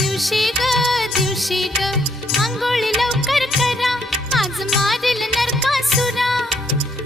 दिवशी ग आंघोळी लवकर करा, आज मारील नरकासुरा.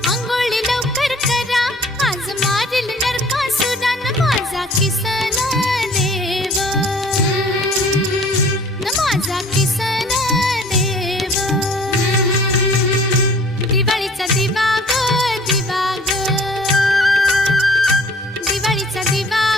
आंघोळी लवकर करा, आज मारील नरकासुरा. न माझा किसन